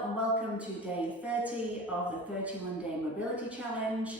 Hello and welcome to day 30 of the 31-day mobility challenge.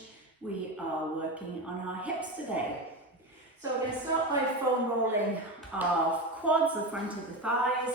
We are working on our hips today. So we're going to start by foam rolling our quads, the front of the thighs.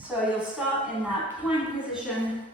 So you'll start in that plank position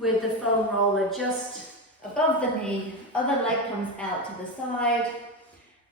with the foam roller just above the knee, other leg comes out to the side,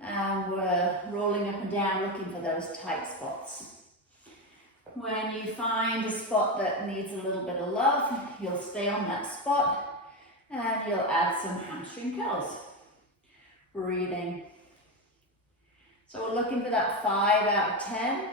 and we're rolling up and down looking for those tight spots. When you find a spot that needs a little bit of love, you'll stay on that spot and you'll add some hamstring curls. Breathing. So we're looking for that 5 out of 10.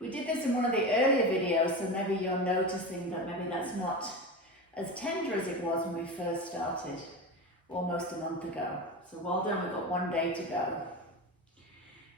We did this in one of the earlier videos, so maybe you're noticing that maybe that's not as tender as it was when we first started, almost a month ago. So well done, we've got 1 day to go.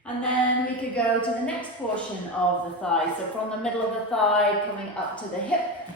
And then we could go to the next portion of the thigh. So from the middle of the thigh, coming up to the hip,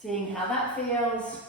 seeing how that feels.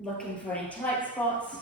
Looking for any tight spots.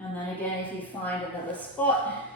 And then again, if you find another spot,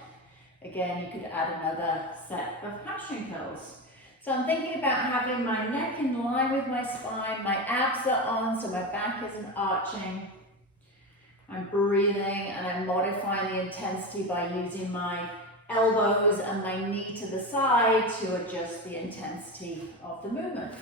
again, you could add another set of hamstring curls. So I'm thinking about having my neck in line with my spine, my abs are on, so my back isn't arching. I'm breathing and I'm modifying the intensity by using my elbows and my knee to the side to adjust the intensity of the movement.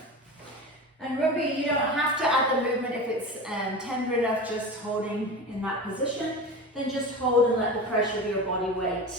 And remember, you don't have to add the movement if it's tender enough, just holding in that position. Then just hold and let the pressure of your body weight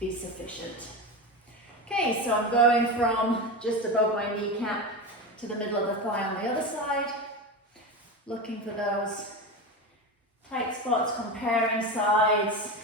be sufficient. Okay, so I'm going from just above my kneecap to the middle of the thigh on the other side, looking for those tight spots, comparing sides,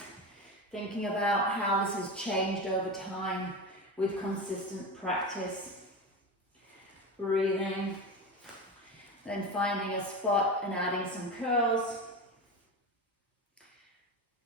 thinking about how this has changed over time with consistent practice. Breathing, then finding a spot and adding some curls.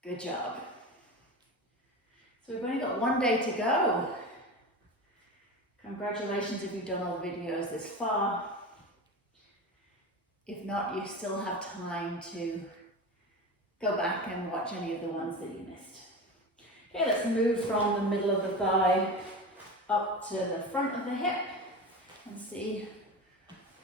Good job. So we've only got 1 day to go. Congratulations if you've done all the videos this far. If not, you still have time to go back and watch any of the ones that you missed. Okay, let's move from the middle of the thigh up to the front of the hip and see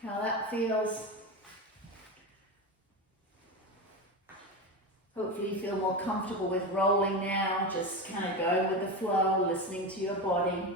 how that feels. Hopefully you feel more comfortable with rolling now, just kind of going with the flow, listening to your body.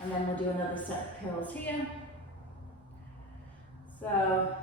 And then we'll do another set of curls here. So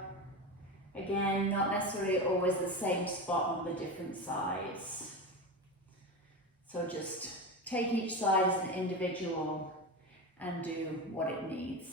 again, not necessarily always the same spot on the different sides. So just take each side as an individual and do what it needs.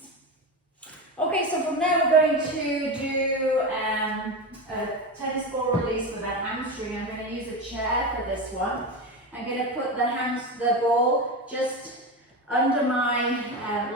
Okay, so from there we're going to do a tennis ball release for the hamstring. I'm going to use a chair for this one. I'm going to put the ball just under my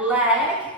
leg,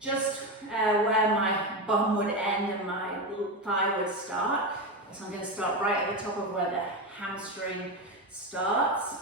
just where my bum would end and my thigh would start. So I'm going to start right at the top of where the hamstring starts.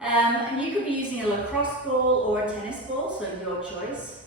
And you could be using a lacrosse ball or a tennis ball, so your choice.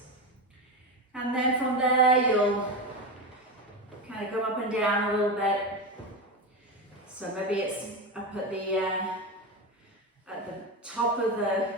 And then from there you'll kind of go up and down a little bit. So maybe it's up at the top of the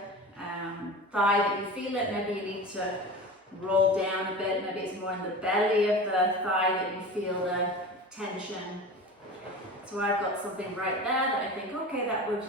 thigh that you feel it. Maybe you need to roll down a bit. Maybe it's more in the belly of the thigh that you feel the tension. So I've got something right there that I think, okay, that would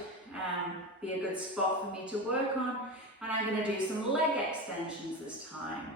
be a good spot for me to work on. And I'm going to do some leg extensions this time.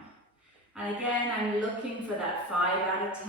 And again, I'm looking for that 5 out of 10.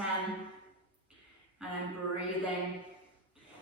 And I'm breathing.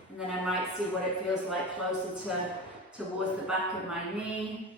And then I might see what it feels like closer towards the back of my knee.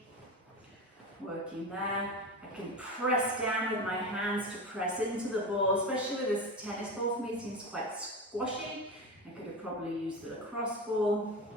Working there. I can press down with my hands to press into the ball, especially with this tennis ball. For me, it seems quite squashy. I could have probably used the lacrosse ball,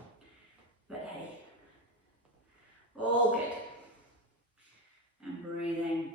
but hey, all good. And breathing.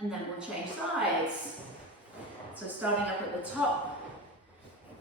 And then we'll change sides. So starting up at the top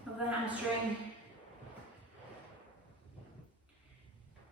of the hamstring.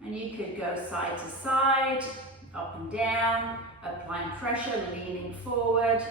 And you could go side to side, up and down, applying pressure, leaning forward.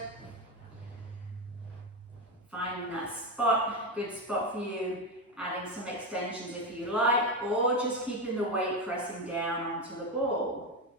Finding that spot, good spot for you, adding some extensions if you like, or just keeping the weight pressing down onto the ball.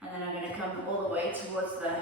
And then I'm going to come all the way towards the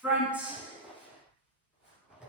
front,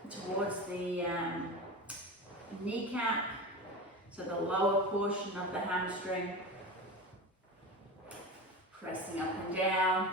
towards the kneecap, so the lower portion of the hamstring, pressing up and down,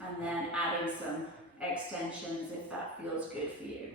and then adding some extensions if that feels good for you.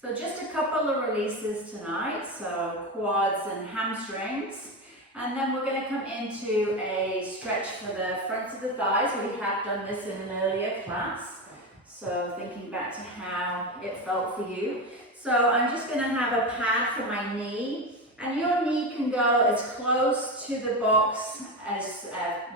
So just a couple of releases tonight, so quads and hamstrings, and then we're going to come into a stretch for the fronts of the thighs. We have done this in an earlier class, so thinking back to how it felt for you. So I'm just going to have a pad for my knee, and your knee can go as close to the box as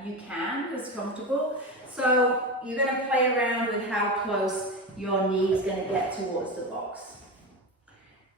you can, as comfortable. So you're going to play around with how close your knee is going to get towards the box.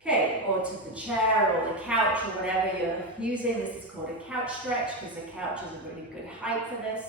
Okay, or to the chair or the couch or whatever you're using. This is called a couch stretch because the couch is a really good height for this.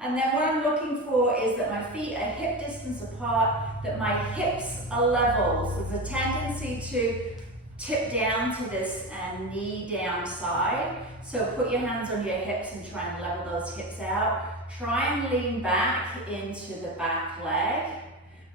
And then what I'm looking for is that my feet are hip distance apart, that my hips are level. So there's a tendency to tip down to this knee down side. So put your hands on your hips and try and level those hips out. Try and lean back into the back leg.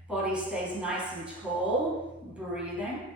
Body stays nice and tall, breathing.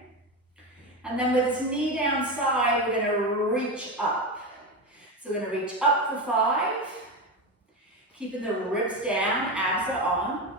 And then with this knee down side, we're going to reach up. So we're going to reach up for 5, keeping the ribs down, abs are on.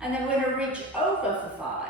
And then we're going to reach over for 5.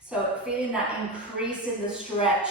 So feeling that increase in the stretch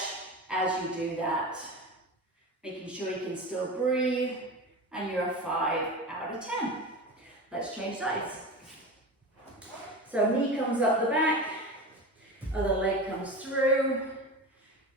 as you do that. Making sure you can still breathe, and you're a 5 out of 10. Let's change sides. So knee comes up the back, other leg comes through,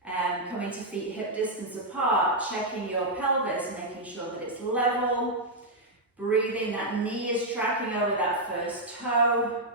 and coming to feet hip distance apart, checking your pelvis, making sure that it's level, breathing, that knee is tracking over that first toe,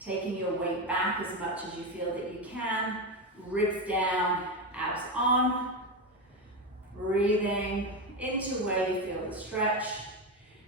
taking your weight back as much as you feel that you can, ribs down, abs on, breathing into where you feel the stretch,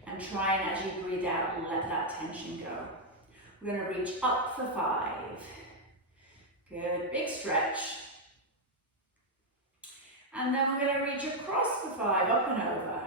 and try and as you breathe out, let that tension go. We're going to reach up for 5. Good, big stretch. And then we're going to reach across for 5, up and over.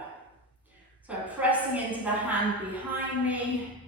So I'm pressing into the hand behind me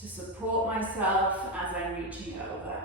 to support myself as I'm reaching over.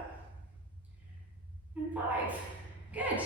And 5. Good.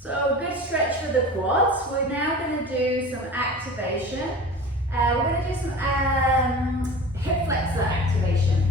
So good stretch for the quads. We're now going to do some activation. We're going to do some hip flexor activation.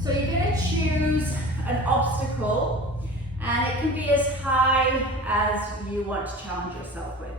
So you're going to choose an obstacle, and it can be as high as you want to challenge yourself with.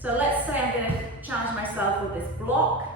So let's say I'm going to challenge myself with this block.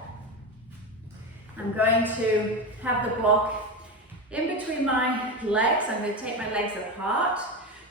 I'm going to have the block in between my legs. I'm going to take my legs apart.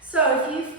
So if you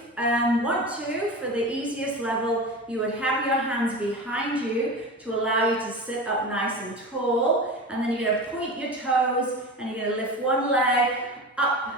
want to, for the easiest level, you would have your hands behind you to allow you to sit up nice and tall, and then you're going to point your toes and you're going to lift one leg up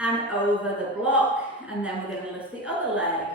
and over the block, and then we're going to lift the other leg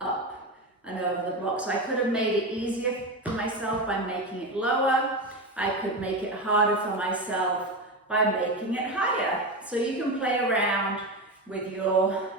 up and over the block. So I could have made it easier for myself by making it lower. I could make it harder for myself by making it higher. So you can play around with your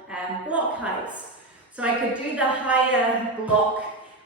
block heights. So I could do the higher block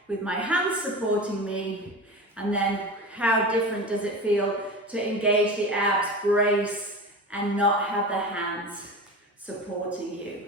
with my hands supporting me, and then how different does it feel to engage the abs, brace, and not have the hands supporting you.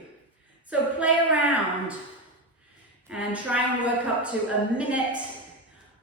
So play around and try and work up to a minute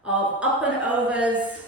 of up and overs,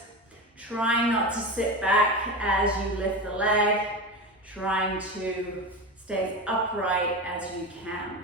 trying not to sit back as you lift the leg, trying to stay upright as you can.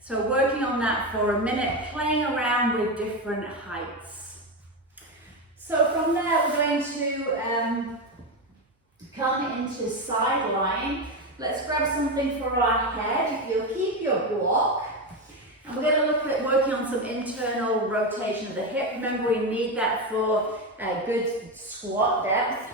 So working on that for a minute, playing around with different heights. So from there we're going to come into side line. Let's grab something for our head. You'll keep your block. And we're going to look at working on some internal rotation of the hip. Remember, we need that for a good squat depth.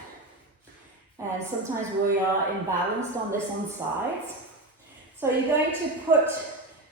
And sometimes we are imbalanced on this on sides. So you're going to put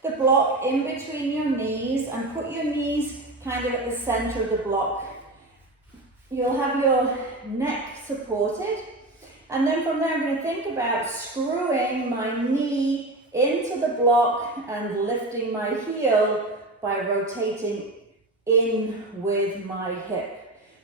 the block in between your knees and put your knees kind of at the center of the block. You'll have your neck supported. And then from there, I'm going to think about screwing my knee into the block and lifting my heel by rotating in with my hip.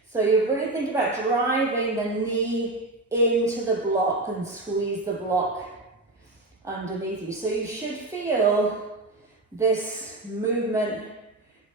So you really think about driving the knee into the block and squeeze the block underneath you. So you should feel this movement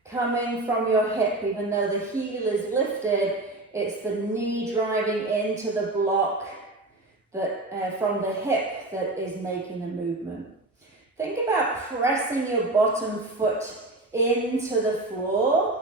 coming from your hip. Even though the heel is lifted, it's the knee driving into the block that from the hip that is making the movement. Think about pressing your bottom foot into the floor,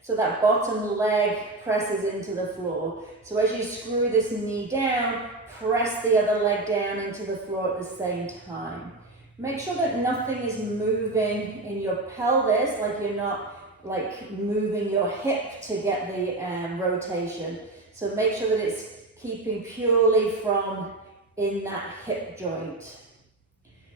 so that bottom leg presses into the floor. So as you screw this knee down, press the other leg down into the floor at the same time. Make sure that nothing is moving in your pelvis, like you're not like moving your hip to get the rotation. So make sure that it's keeping purely from in that hip joint.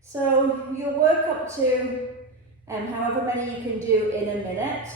So you'll work up to however many you can do in a minute.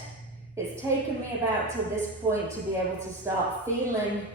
It's taken me about to this point to be able to start feeling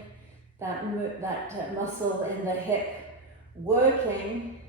that muscle in the hip working.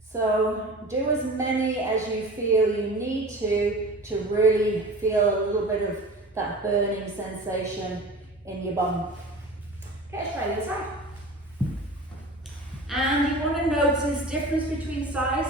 So do as many as you feel you need to really feel a little bit of that burning sensation in your bum. Okay, let's try this out. And you want to notice difference between sides.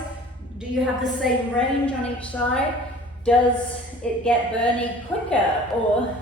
Do you have the same range on each side? Does it get burning quicker, or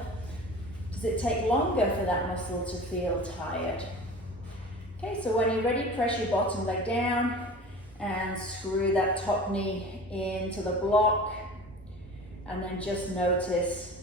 does it take longer for that muscle to feel tired? Okay, so when you're ready, press your bottom leg down and screw that top knee into the block, and then just notice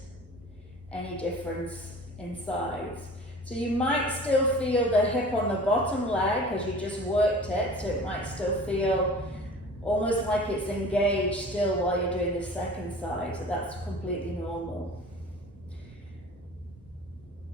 any difference in sides. So you might still feel the hip on the bottom leg because you just worked it, so it might still feel almost like it's engaged still while you're doing the second side, so that's completely normal.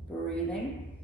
Breathing.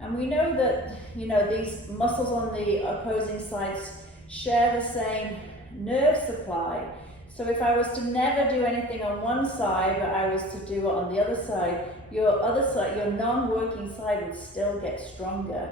And we know that, these muscles on the opposing sides share the same nerve supply. So if I was to never do anything on one side, but I was to do it on the other side, your non-working side would still get stronger.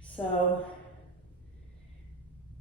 So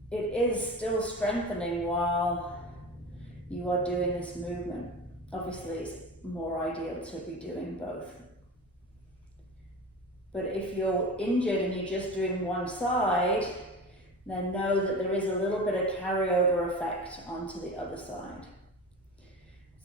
it is still strengthening while you are doing this movement. Obviously, it's more ideal to be doing both. But if you're injured and you're just doing one side, then know that there is a little bit of carryover effect onto the other side.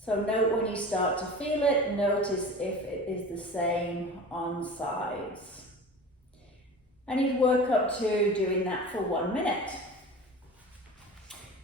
So note when you start to feel it, notice if it is the same on sides. And you'd work up to doing that for 1 minute.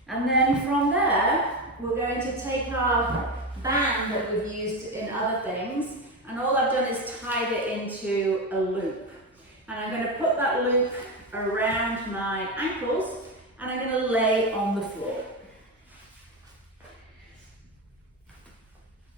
And then from there, we're going to take our band that we've used in other things, and all I've done is tied it into a loop. And I'm going to put that loop around my ankles, and I'm going to lay on the floor.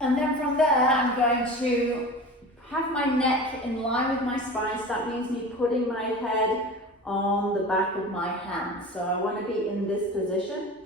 And then from there, I'm going to have my neck in line with my spine, so that means me putting my head on the back of my hands. So I want to be in this position.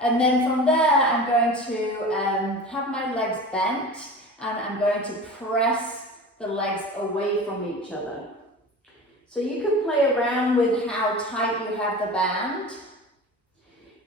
And then from there, I'm going to have my legs bent, and I'm going to press the legs away from each other. So you can play around with how tight you have the band.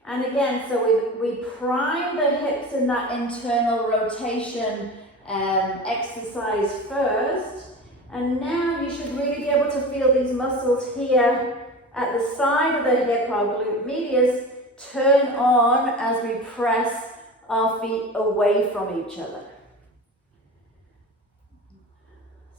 And again, so we prime the hips in that internal rotation exercise first. And now you should really be able to feel these muscles here at the side of the hip, our glute medius, turn on as we press our feet away from each other.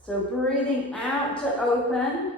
So breathing out to open.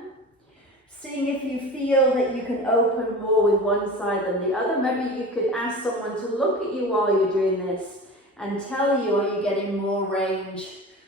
Seeing if you feel that you can open more with one side than the other. Maybe you could ask someone to look at you while you're doing this and tell you, are you getting more range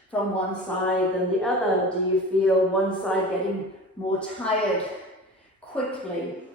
from one side than the other? Do you feel one side getting more tired quickly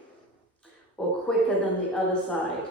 or quicker than the other side?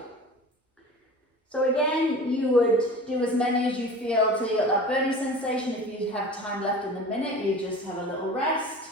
So again, you would do as many as you feel till you get that burning sensation. If you have time left in the minute, you just have a little rest.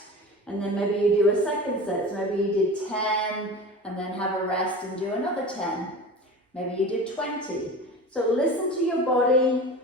And then maybe you do a second set. So maybe you did 10 and then have a rest and do another 10. Maybe you did 20. So listen to your body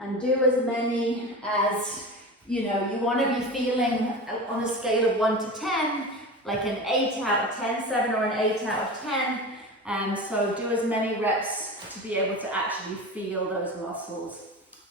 and do as many as you want to be feeling on a scale of 1 to 10. like an 8 out of 10, 7 or an 8 out of 10. So do as many reps to be able to actually feel those muscles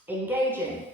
engaging.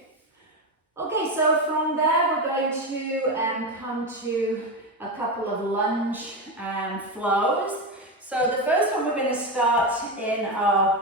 Okay, so from there we're going to come to a couple of lunge flows. So the first one we're going to start in our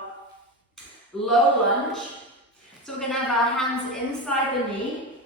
low lunge. So we're going to have our hands inside the knee.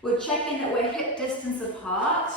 We're checking that we're hip distance apart,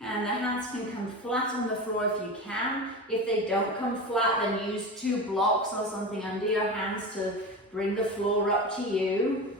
and the hands can come flat on the floor if you can. If they don't come flat, then use 2 blocks or something under your hands to bring the floor up to you.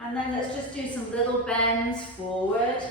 And then let's just do some little bends forward,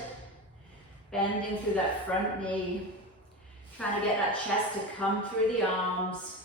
bending through that front knee, trying to get that chest to come through the arms,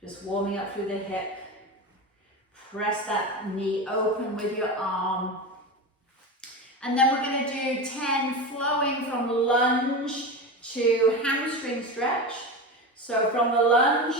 just warming up through the hip. Press that knee open with your arm. And then we're going to do 10 flowing from lunge to hamstring stretch. So from the lunge,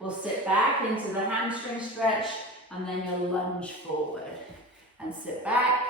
we'll sit back into the hamstring stretch, and then you'll lunge forward and sit back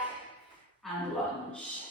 and lunge.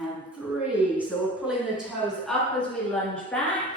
And 3, so we're pulling the toes up as we lunge back.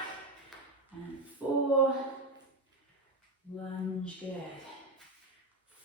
And 4, lunge, good.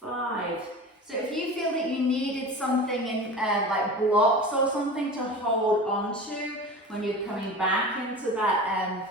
5. So if you feel that you needed something in like blocks or something to hold onto when you're coming back into that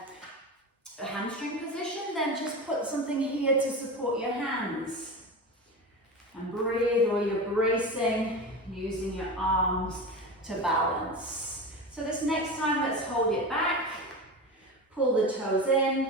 hamstring position, then just put something here to support your hands. And breathe, or you're bracing, using your arms to balance. So this next time, let's hold it back. Pull the toes in.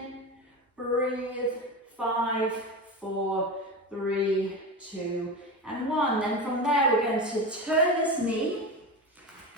Breathe. 5, 4, 3, 2, and 1. Then from there, we're going to turn this knee,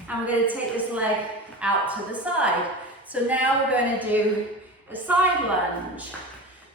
and we're going to take this leg out to the side. So now we're going to do a side lunge.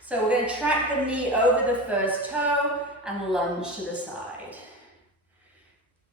So we're going to track the knee over the first toe and lunge to the side.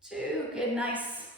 2, good, nice.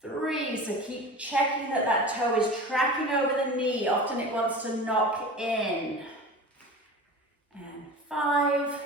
3, so keep checking that that toe is tracking over the knee. Often it wants to knock in. And 5,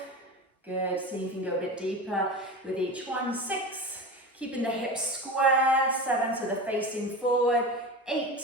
good, see if you can go a bit deeper with each one. 6, keeping the hips square. 7, so they're facing forward. 8,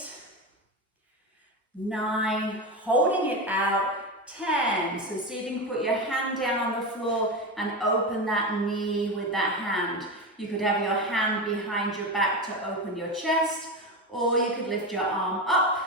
9, holding it out. 10, so see if you can put your hand down on the floor and open that knee with that hand. You could have your hand behind your back to open your chest, or you could lift your arm up,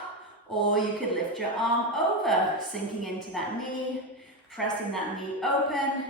or you could lift your arm over, sinking into that knee, pressing that knee open.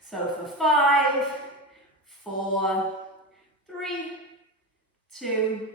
So for 5, 4, 3, 2,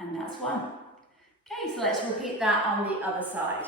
and that's 1. Okay, so let's repeat that on the other side.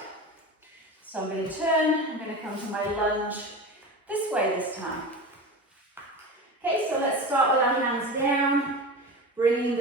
So I'm going to turn, I'm going to come to my lunge this way this time. Okay, so let's start with our hands down, bringing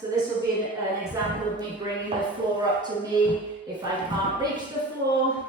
so this will be an example of me bringing the floor up to me. If I can't reach the floor,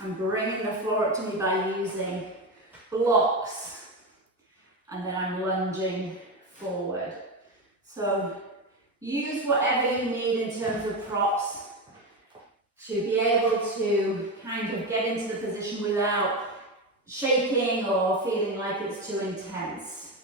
I'm bringing the floor up to me by using blocks, and then I'm lunging forward. So use whatever you need in terms of props to be able to kind of get into the position without shaking or feeling like it's too intense.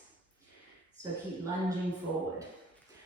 So keep lunging forward.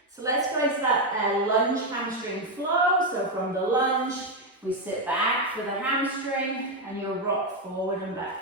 So let's go into that lunge hamstring flow. So from the lunge, we sit back for the hamstring and you'll rock forward and back.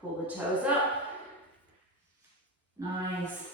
Pull the toes up. Nice.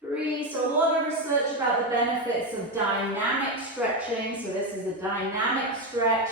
3, so a lot of research about the benefits of dynamic stretching. So this is a dynamic stretch.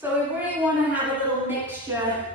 So we really want to have a little mixture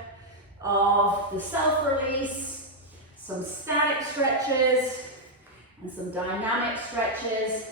of the self-release, some static stretches, and some dynamic stretches.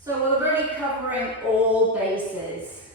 So we're really covering all bases.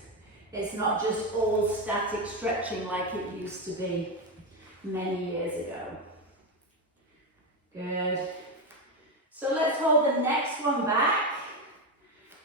It's not just all static stretching like it used to be many years ago. Good. So let's hold the next one back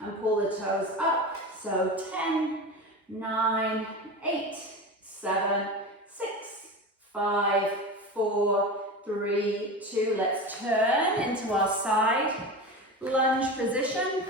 and pull the toes up. So 10, 9, 8, 7, 6, 5, 4, 3, 2. Let's turn into our side lunge position,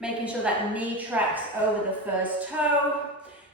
making sure that knee tracks over the first toe,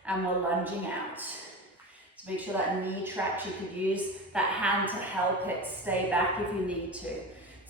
and we're lunging out. So make sure that knee tracks. You could use that hand to help it stay back if you need to.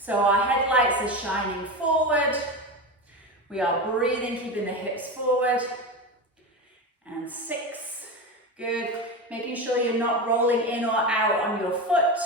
So our headlights are shining forward. We are breathing, keeping the hips forward. And 6, good. Making sure you're not rolling in or out on your foot.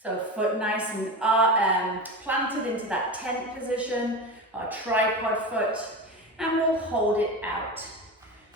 So foot nice and planted into that tent position, our tripod foot, and we'll hold it out.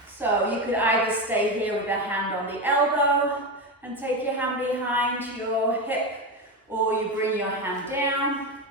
So you could either stay here with a hand on the elbow and take your hand behind your hip, or you bring your hand down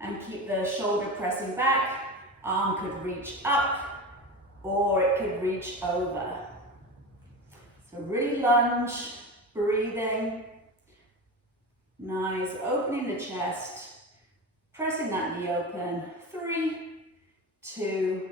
and keep the shoulder pressing back. Arm could reach up, or it could reach over. So really lunge, breathing. Nice, opening the chest, pressing that knee open. 3, 2,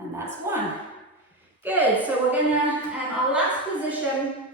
and that's 1. Good, so we're gonna, our last position,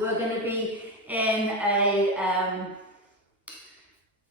we're gonna be in a,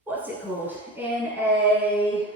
what's it called? In a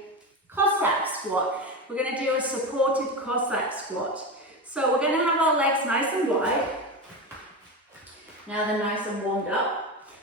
Cossack squat. We're gonna do a supported Cossack squat. So we're gonna have our legs nice and wide. Now they're nice and warmed up.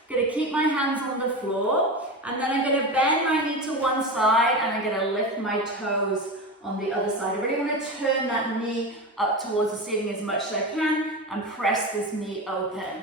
I'm gonna keep my hands on the floor, and then I'm gonna bend my knee to one side, and I'm gonna lift my toes on the other side. I really wanna turn that knee up towards the ceiling as much as I can, and press this knee open.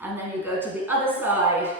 And then you go to the other side.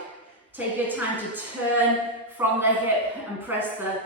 Take your time to turn from the hip and press the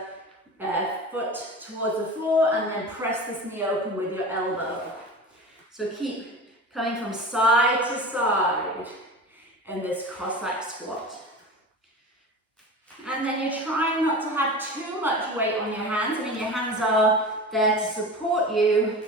foot towards the floor, and then press this knee open with your elbow. So keep coming from side to side in this Cossack squat. And then you're trying not to have too much weight on your hands. I mean, your hands are there to support you,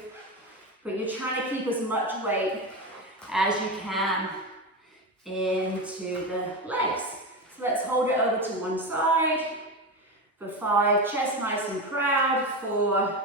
but you're trying to keep as much weight as you can into the legs. So let's hold it over to one side. For 5, chest nice and proud. 4,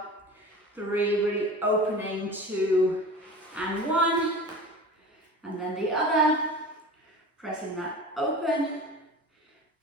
3, really opening. 2, and 1. And then the other, pressing that open.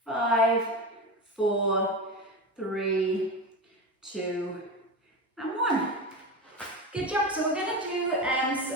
5, 4, 3, 2, and 1. Good job. So we're going to do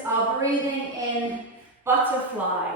our breathing in butterfly.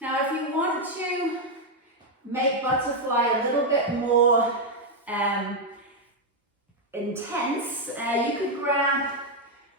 Now, if you want to make butterfly a little bit more intense, you could grab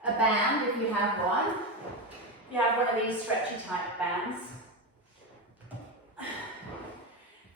a band if you have one. You have one of these stretchy type bands.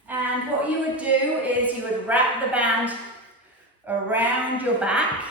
And what you would do is you would wrap the band around your back,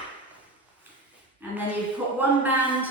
and then you put one band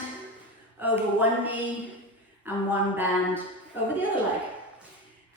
over one knee and one band over the other leg.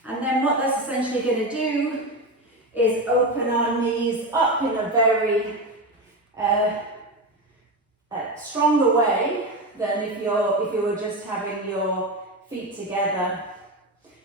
And then what that's essentially going to do is open our knees up in a very stronger way than if you were just having your feet together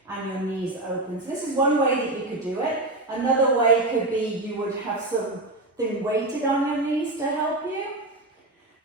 and your knees open. So this is one way that you could do it. Another way could be you would have something weighted on your knees to help you.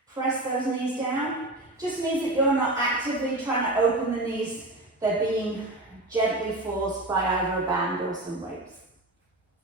Press those knees down. Just means that you're not actively trying to open the knees. They're being gently forced by either a band or some weights.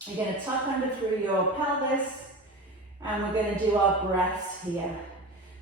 You're going to tuck under through your pelvis, and we're going to do our breaths here.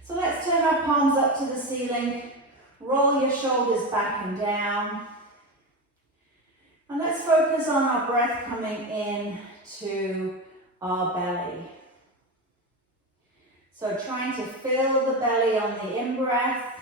So let's turn our palms up to the ceiling. Roll your shoulders back and down. And let's focus on our breath coming in to our belly. So trying to fill the belly on the in-breath,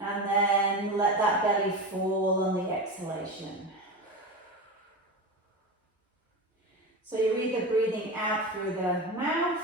and then let that belly fall on the exhalation. So you're either breathing out through the mouth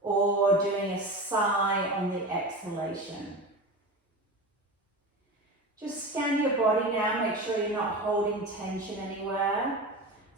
or doing a sigh on the exhalation. Just scan your body now, make sure you're not holding tension anywhere.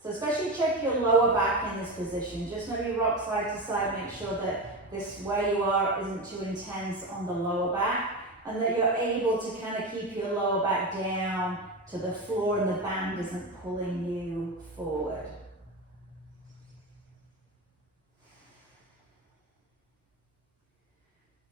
So especially check your lower back in this position. Just maybe rock side to side, make sure that this where you are isn't too intense on the lower back, and that you're able to kind of keep your lower back down to the floor and the band isn't pulling you forward.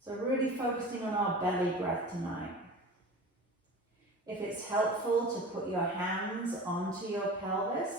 So really focusing on our belly breath tonight. If it's helpful to put your hands onto your pelvis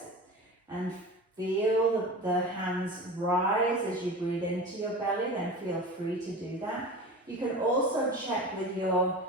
and feel the hands rise as you breathe into your belly, then feel free to do that. You can also check with your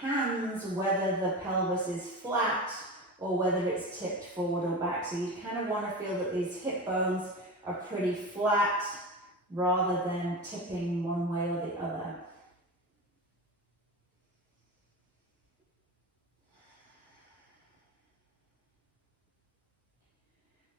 hands whether the pelvis is flat or whether it's tipped forward or back. So you kind of want to feel that these hip bones are pretty flat rather than tipping one way or the other.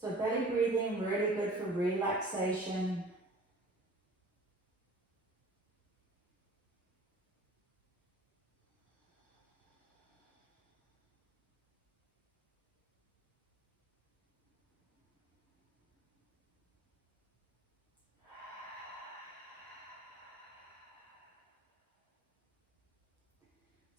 So belly breathing, really good for relaxation.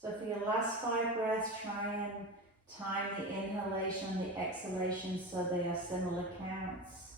So for your last 5 breaths, try and time the inhalation and the exhalation so they are similar counts.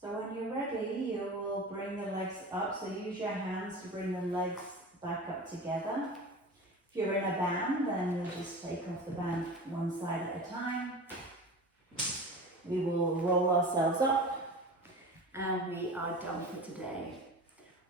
So when you're ready, you will bring the legs up. So use your hands to bring the legs back up together. If you're in a band, then you'll just take off the band one side at a time. We will roll ourselves up and we are done for today.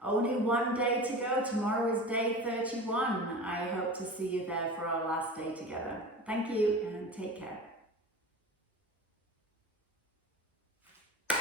Only one day to go. Tomorrow is day 31. I hope to see you there for our last day together. Thank you and take care.